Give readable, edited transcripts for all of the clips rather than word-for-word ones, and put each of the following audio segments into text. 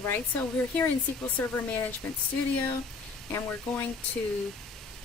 Alright, so we're here in SQL Server Management Studio and we're going to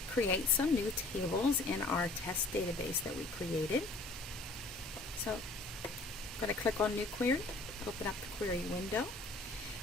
create some new tables in our test database that we created. So I'm going to click on New Query, open up the query window,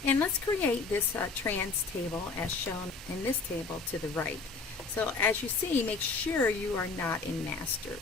and let's create this trans table as shown in this table to the right. So as you see, make sure you are not in master.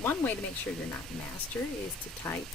One way to make sure you're not in master is to type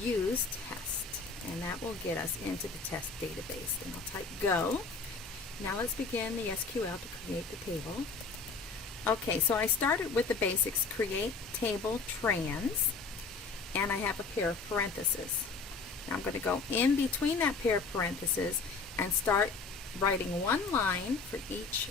use test, and that will get us into the test database. Then I'll type go. Now let's begin the SQL to create the table. Okay, so I started with the basics, create table trans, and I have a pair of parentheses. Now I'm going to go in between that pair of parentheses and start writing one line for each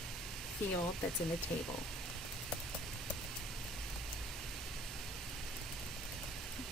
field that's in the table.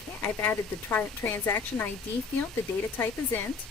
Okay, I've added the transaction ID field. The data type is int,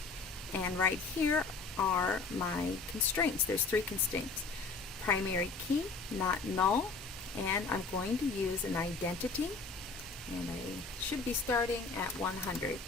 and right here are my constraints. There's three constraints: primary key, not null, and I'm going to use an identity, and I should be starting at 100.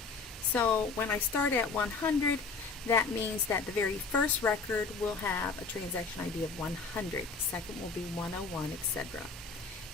So when I start at 100, that means that the very first record will have a transaction ID of 100, the second will be 101, etc.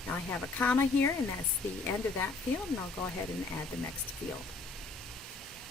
Now I have a comma here, and that's the end of that field, and I'll go ahead and add the next field.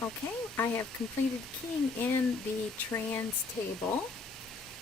Okay, I have completed keying in the trans table.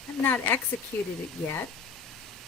I've not executed it yet,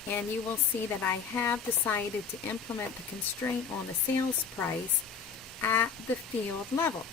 and you will see that I have decided to implement the constraint on the sales price at the field level.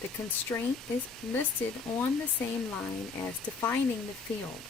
The constraint is listed on the same line as defining the field.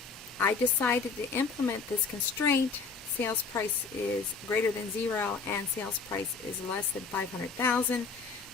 I decided to implement this constraint: sales price is greater than 0 and sales price is less than 500,000,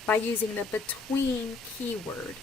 by using the between keyword.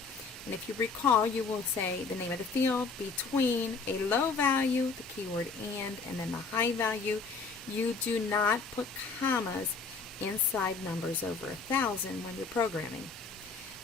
And if you recall, you will say the name of the field between a low value, the keyword and then the high value. You do not put commas inside numbers over 1,000 when you're programming.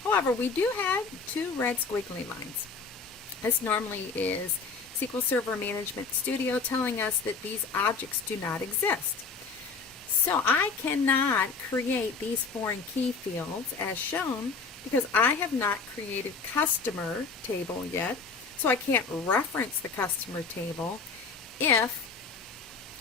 However, we do have two red squiggly lines. This normally is SQL Server Management Studio telling us that these objects do not exist. So I cannot create these foreign key fields as shown because I have not created customer table yet. So I can't reference the customer table if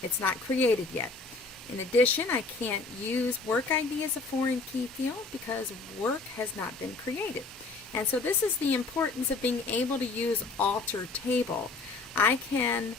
it's not created yet. In addition, I can't use work ID as a foreign key field because work has not been created. And so this is the importance of being able to use alter table. I can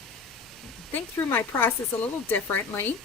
think through my process a little differently,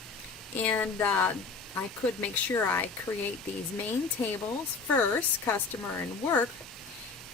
and I could make sure I create these main tables first, customer and work,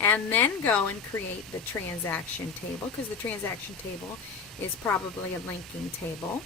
and then go and create the transaction table, because the transaction table is probably a linking table.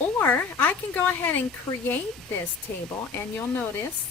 Or I can go ahead and create this table, and you'll notice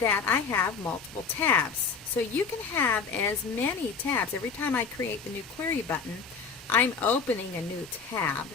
that I have multiple tabs. So you can have as many tabs. Every time I create the new query button, I'm opening a new tab.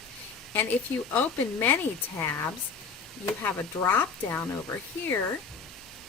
And if you open many tabs, you have a drop down over here,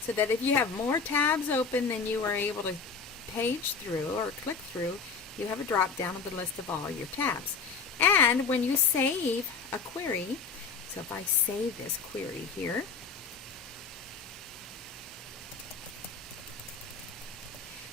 so that if you have more tabs open than you are able to page through or click through, you have a drop down of the list of all your tabs. And when you save a query, so if I save this query here,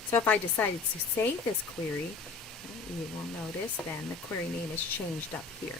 so if I decided to save this query, you will notice then the query name is changed up here.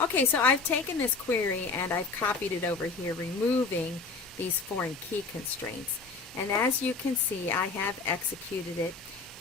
Okay, so I've taken this query and I've copied it over here, removing these foreign key constraints. And as you can see, I have executed it.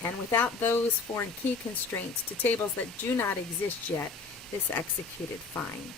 And without those foreign key constraints to tables that do not exist yet, this executed fine.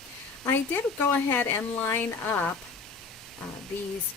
I did go ahead and line up these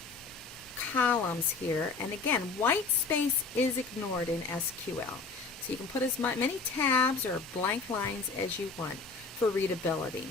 columns here, and again, white space is ignored in SQL. So you can put as many tabs or blank lines as you want for readability.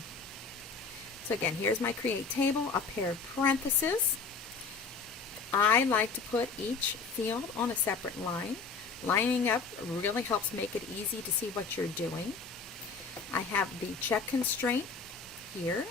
So again, here's my create table, a pair of parentheses. I like to put each field on a separate line. Lining up really helps make it easy to see what you're doing. I have the check constraint here,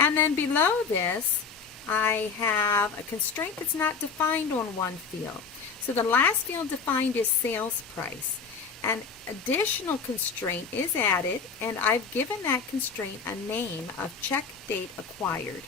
and then below this I have a constraint that's not defined on one field. So the last field defined is sales price. An additional constraint is added, and I've given that constraint a name of check date acquired.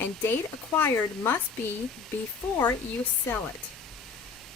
And date acquired must be before you sell it.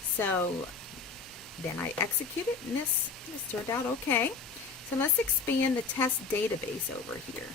So Then I execute it, and this turned out okay. So let's expand the test database over here.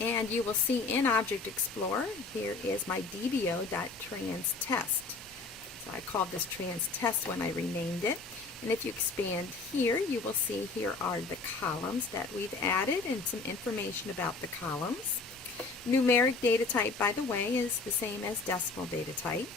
And you will see in Object Explorer, here is my dbo.transtest. So I called this trans test when I renamed it. And if you expand here, you will see here are the columns that we've added and some information about the columns. Numeric data type, by the way, is the same as decimal data type.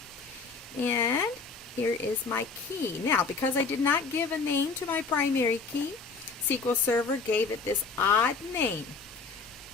And here is my key. Now, because I did not give a name to my primary key, SQL Server gave it this odd name.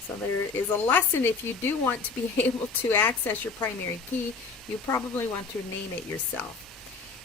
So there is a lesson. If you do want to be able to access your primary key, you probably want to name it yourself.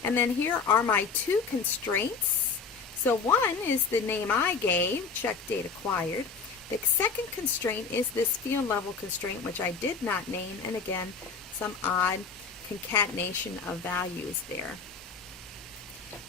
And then here are my two constraints. So one is the name I gave, check date acquired. The second constraint is this field level constraint, which I did not name, and again, some odd concatenation of values there.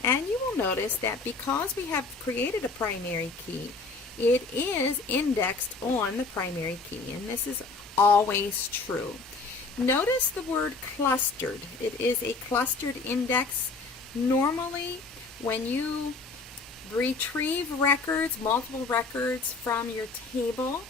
And you will notice that because we have created a primary key, it is indexed on the primary key, and this is always true. Notice the word clustered. It is a clustered index. Normally, when you retrieve records, multiple records from your table,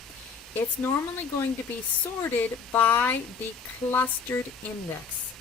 it's normally going to be sorted by the clustered index,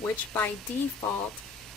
which by default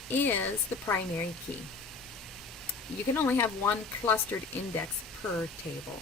is the primary key. You can only have one clustered index per table.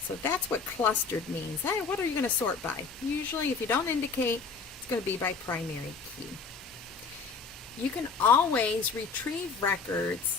So that's what clustered means. Hey, what are you going to sort by? Usually, if you don't indicate, it's going to be by primary key. You can always retrieve records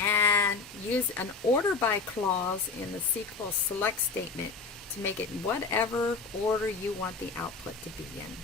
and use an order by clause in the SQL select statement to make it whatever order you want the output to be in.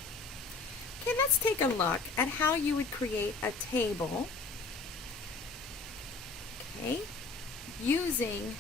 Okay, let's take a look at how you would create a table, okay, using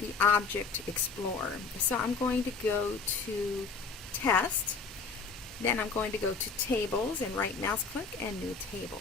the Object Explorer. So I'm going to go to Test, then I'm going to go to Tables and right mouse click and New Table.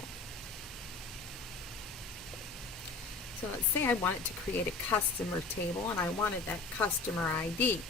So let's say I wanted to create a customer table and I wanted that customer ID.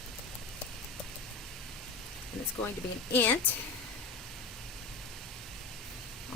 And it's going to be an int.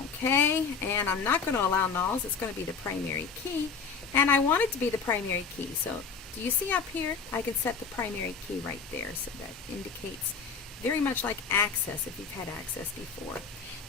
Okay, and I'm not going to allow nulls. It's going to be the primary key. And I want it to be the primary key. So do you see up here? I can set the primary key right there. So that indicates very much like access if you've had access before.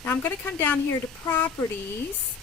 Now I'm going to come down here to properties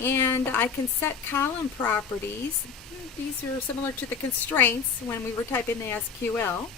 and I can set column properties. These are similar to the constraints when we were typing the SQL.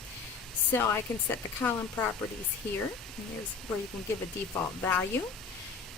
So I can set the column properties here. And here's where you can give a default value.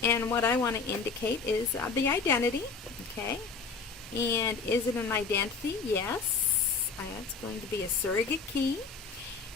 And what I want to indicate is the identity. Okay. And is it an identity? Yes. It's going to be a surrogate key.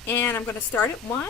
And I'm going to start at 1.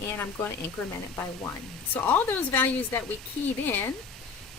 And I'm going to increment it by 1. So all those values that we keyed in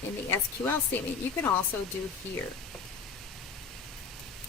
the SQL statement, you can also do here.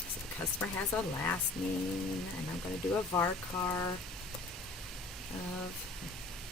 So the customer has a last name, and I'm going to do a varchar of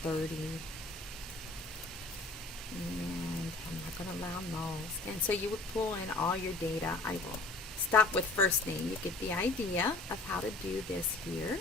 30. And I'm not going to allow nulls. And so you would pull in all your data. I will stop with first name. You get the idea of how to do this here.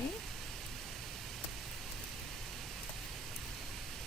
Okay.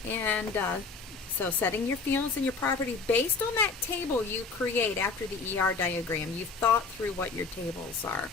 And so setting your fields and your property based on that table you create after the ER diagram. You've thought through what your tables are.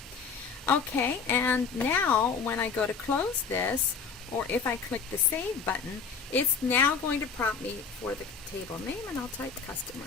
Okay, and now when I go to close this, or if I click the Save button, it's now going to prompt me for the table name, and I'll type customer.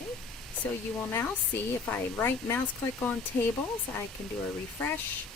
Okay, so you will now see if I right mouse click on tables, I can do a refresh,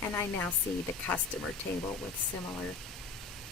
and I now see the customer table with similar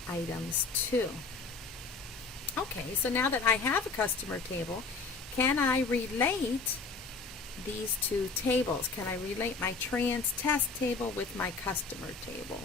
items too. Okay, so now that I have a customer table, can I relate these two tables? Can I relate my trans test table with my customer table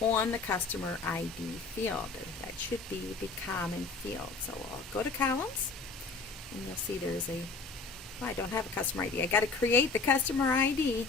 on the customer ID field? That should be the common field. So I'll go to columns, and you'll see there's a, well, I don't have a customer ID. I got to create the customer ID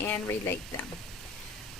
and relate them.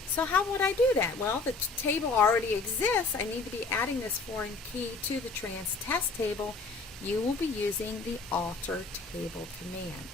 So how would I do that? Well, the table already exists. I need to be adding this foreign key to the trans test table. You will be using the alter table command.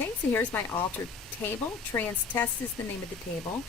Okay, so here's my altered table. Trans test is the name of the table.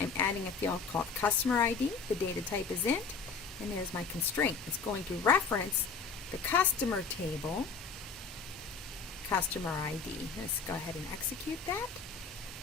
I'm adding a field called customer ID. The data type is int. And there's my constraint. It's going to reference the customer table, customer ID. Let's go ahead and execute that.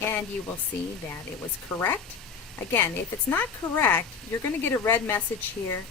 And you will see that it was correct. Again, if it's not correct, you're going to get a red message here.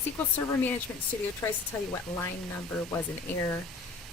SQL Server Management Studio tries to tell you what line number was an error.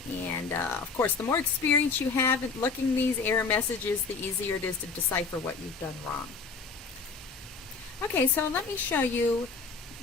And of course, the more experience you have in looking these error messages, the easier it is to decipher what you've done wrong. Okay, so let me show you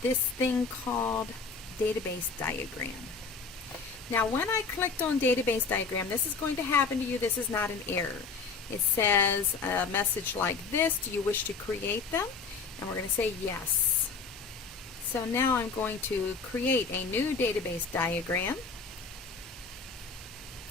this thing called database diagram. Now, when I clicked on database diagram, this is going to happen to you. This is not an error. It says a message like this: do you wish to create them? And we're going to say yes. So now I'm going to create a new database diagram,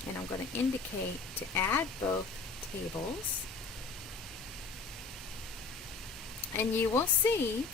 and I'm going to indicate to add both tables. And you will see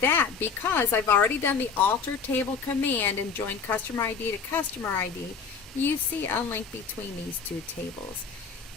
that because I've already done the alter table command and joined customer ID to customer ID, you see a link between these two tables.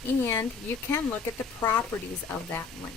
And you can look at the properties of that link.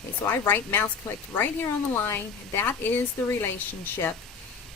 Okay, so I right mouse clicked right here on the line. That is the relationship,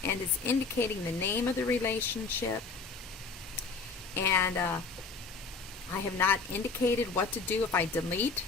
and it's indicating the name of the relationship. And I have not indicated what to do if I delete.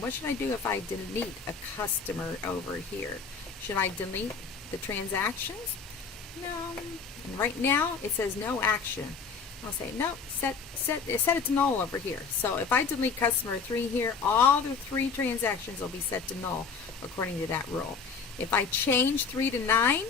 What should I do if I delete a customer over here? Should I delete the transactions? No. And right now it says no action. I'll say no, set it to null over here. So if I delete customer 3 here, all the 3 transactions will be set to null according to that rule. If I change 3 to 9,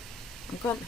I'm going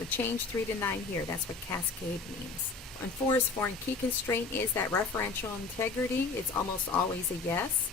to change 3 to 9 here. That's what cascade means. And 4 is foreign key constraint is that referential integrity. It's almost always a yes.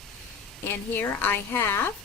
And here I have,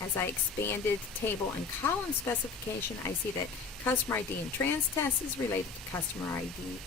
as I expanded table and column specification, I see that customer ID in trans test is related to customer ID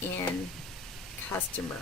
in customer.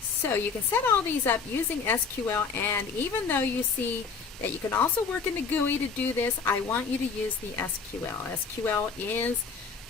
So you can set all these up using SQL, and even though you see that you can also work in the GUI to do this, I want you to use the SQL. SQL is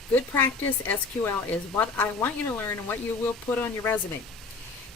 good practice. SQL is what I want you to learn and what you will put on your resume.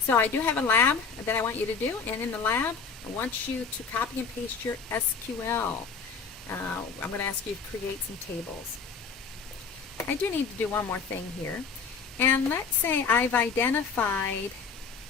So I do have a lab that I want you to do, and in the lab I want you to copy and paste your SQL. I'm going to ask you to create some tables. I do need to do one more thing here, and let's say I've identified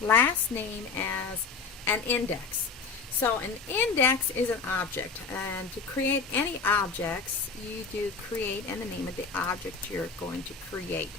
last name as an index. So an index is an object, and to create any objects, you do create and the name of the object you're going to create.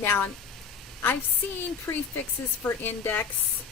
Now, I've seen prefixes for index,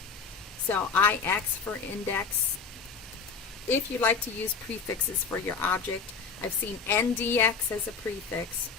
so IX for index. If you'd like to use prefixes for your object, I've seen NDX as a prefix.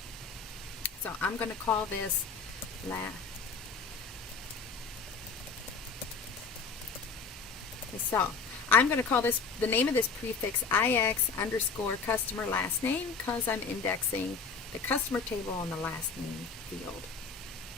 So I'm going to call this So I'm going to call this, the name of this prefix, IX underscore customer last name, because I'm indexing the customer table on the last name field.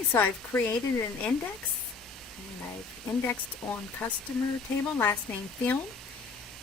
So I've created an index, and I've indexed on customer table last name field.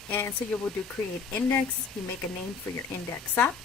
And so you will do create index. You make a name for your index up,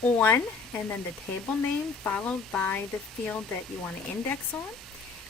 on, and then the table name followed by the field that you want to index on.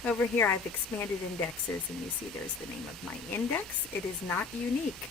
Over here I've expanded indexes, and you see there's the name of my index. It is not unique.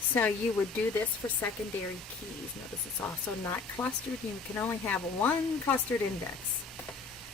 So you would do this for secondary keys. Notice it's also not clustered. You can only have one clustered index.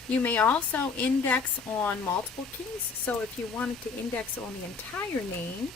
You may also index on multiple keys. So if you wanted to index on the entire name,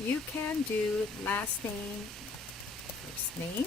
you can do last name, first name,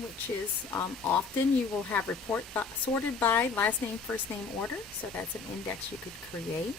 which is often you will have report sorted by last name, first name order. So that's an index you could create.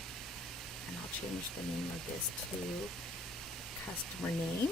And I'll change the name of this to customer name.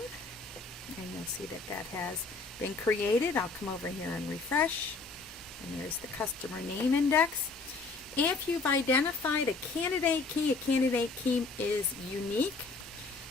And you'll see that that has been created. I'll come over here and refresh. And there's the customer name index. If you've identified a candidate key is unique.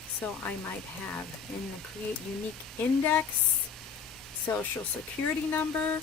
So I might have in the create unique index, social security number.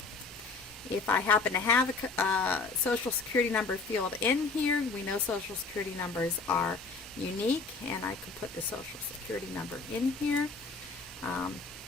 If I happen to have a social security number field in here, we know social security numbers are unique, and I could put the social security number in here.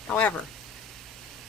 However,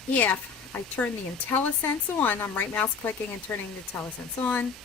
if I turn the IntelliSense on, I'm right mouse clicking and turning the IntelliSense on,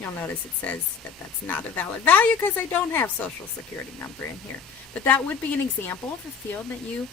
You'll notice it says that that's not a valid value because I don't have social security number in here. But that would be an example of a field that you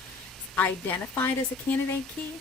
identified as a candidate key,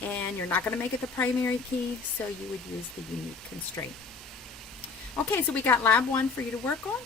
and you're not going to make it the primary key, so you would use the unique constraint. Okay, so we got Lab 1 for you to work on,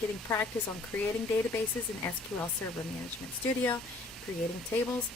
getting practice on creating databases in SQL Server Management Studio, creating tables.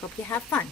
Hope you have fun.